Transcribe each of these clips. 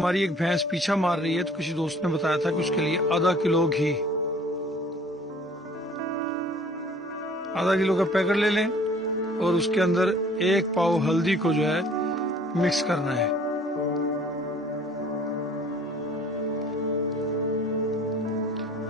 हमारी एक भैंस पीछा मार रही है तो किसी दोस्त ने बताया था कि उसके लिए आधा किलो घी, आधा किलो का पैकेट ले लें और उसके अंदर 1 पाव हल्दी को जो है मिक्स करना है।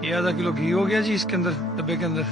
ये आधा किलो घी हो गया जी इसके अंदर, डब्बे के अंदर।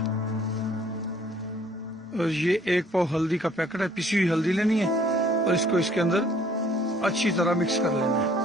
और ये 1 पाव हल्दी का पैकेट है, पिसी हुई हल्दी लेनी है और इसको इसके अंदर अच्छी तरह मिक्स कर लेना है।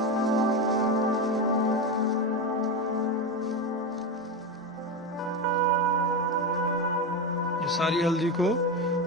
ये सारी हल्दी को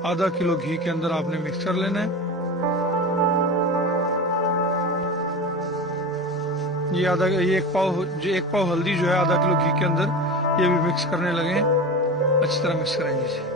आधा किलो घी के अंदर आपने मिक्स कर लेना है। ये 1 पाव हल्दी जो है आधा किलो घी के अंदर ये भी मिक्स करने लगे, अच्छी तरह मिक्स करेंगे इसे।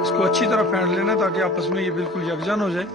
इसको अच्छी तरह फेंट लेना ताकि आपस में ये बिल्कुल यकजान हो जाए।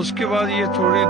उसके बाद ये थोड़ी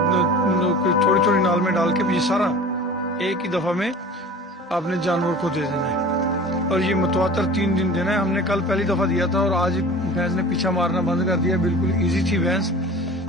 थोड़ी नाल में डाल के भी सारा एक ही दफा में आपने जानवर को दे देना है। और ये मुतवातर 3 दिन देना है। हमने कल पहली दफा दिया था और आज भैंस ने पीछा मारना बंद कर दिया, बिल्कुल इजी थी भैंस।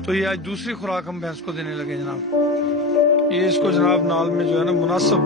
तो ये आज दूसरी खुराक हम भैंस को देने लगे जनाब। ये इसको जनाब नाल में जो है ना मुनासिब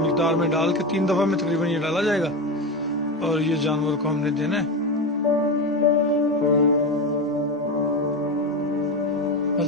मिकदार में डाल के 3 दफा में तकरीबन ये डाला जाएगा और ये जानवर को हमने देना है।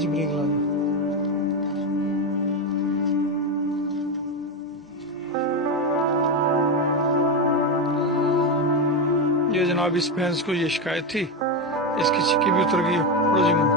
ब्रेक ला ये जनाब इस भैंस को ये शिकायत थी, इसकी चिक्की भी उतर गई है, पड़ो जी मुंह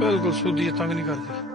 बिल्कुल सूदी, ये तंग नहीं करती।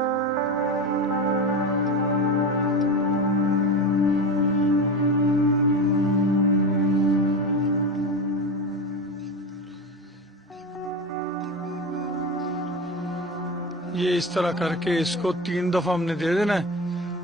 ये इस तरह करके इसको 3 दफा हमने दे देना है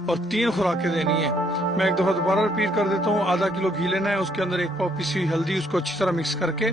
और 3 खुराकें देनी है। मैं एक दफा दोबारा रिपीट कर देता हूँ। आधा किलो घी लेना है, उसके अंदर 1 पाव पिसी हुई हल्दी, उसको अच्छी तरह मिक्स करके,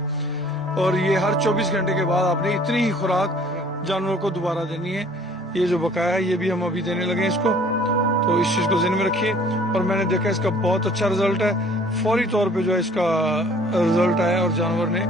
और ये हर 24 घंटे के बाद आपने इतनी ही खुराक जानवर को दोबारा देनी है। ये जो बकाया है ये भी हम अभी देने लगे इसको, तो इस चीज को ध्यान में रखिए। और मैंने देखा इसका बहुत अच्छा रिजल्ट है, फौरी तौर पर जो है इसका रिजल्ट आया और जानवर ने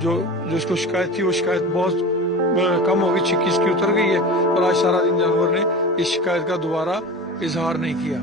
जो इसको शिकायत थी वो शिकायत बहुत कम होगी, चिक्की इसकी उतर गई है। और आज सारा दिन जानवर ने इस शिकायत का दोबारा इजहार नहीं किया।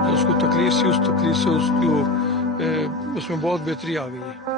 जो उसको तकलीफ थी उस तकलीफ से उसमें बहुत बेहतरी आ गई है।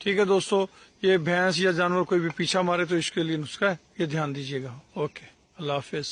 ठीक है दोस्तों, ये भैंस या जानवर कोई भी पीछा मारे तो इसके लिए नुस्खा है, ये ध्यान दीजिएगा। ओके, अल्लाह हाफिज।